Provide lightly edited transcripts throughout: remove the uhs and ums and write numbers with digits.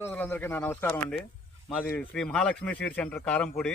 సోదరులందరికీ నా నమస్కారం అండి. మాది శ్రీ మహాలక్ష్మి సీడ్ సెంటర్ కారంపూడి.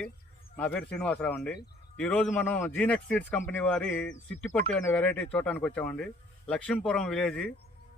నా పేరు శ్రీనివాసరావు అండి. ఈరోజు మనం జీనెక్స్ సీడ్స్ కంపెనీ వారి సిట్టిపట్టు అనే వెరైటీ చూడటానికి వచ్చామండి. లక్ష్మీపురం విలేజ్,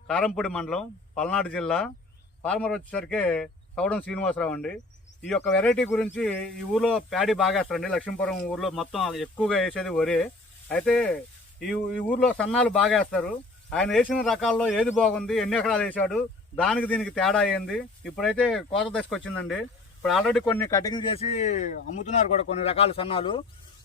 కారంపూడి మండలం, పల్నాడు జిల్లా. ఫార్మర్ వచ్చేసరికి సౌడం శ్రీనివాసరావు అండి. ఈ యొక్క వెరైటీ గురించి ఈ ఊర్లో ప్యాడీ బాగా వేస్తారండి. లక్ష్మీపురం ఊర్లో మొత్తం ఎక్కువగా వేసేది వరి. అయితే ఈ ఊర్లో సన్నాలు బాగా వేస్తారు. ఆయన వేసిన రకాల్లో ఏది బాగుంది, ఎన్ని ఎకరాలు వేసాడు, దానికి దీనికి తేడా అయింది. ఇప్పుడైతే కోత దశకు వచ్చిందండి. ఇప్పుడు ఆల్రెడీ కొన్ని కటింగ్ చేసి అమ్ముతున్నారు కూడా కొన్ని రకాల సన్నాలు.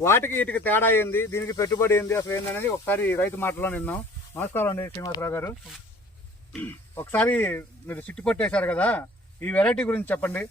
వాటికి వీటికి తేడా అయింది, దీనికి పెట్టుబడి ఏంది, అసలు ఏందనేది ఒకసారి రైతు మాటలో విన్నాం. నమస్కారం అండి శ్రీనివాసరావు గారు. ఒకసారి మీరు సిట్టిపట్టు వేశారు కదా, ఈ వెరైటీ గురించి చెప్పండి.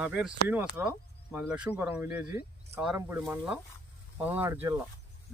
నా పేరు శ్రీనివాసరావు, మాది లక్ష్మీపురం విలేజ్, కారంపూడి మండలం, పల్నాడు జిల్లా.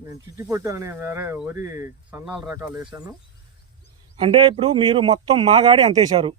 నేను చిట్టిపొట్టు అనే వరి సన్నాల రకాలు వేసాను. అంటే ఇప్పుడు మీరు మొత్తం మాగాడి అంత వేశారు,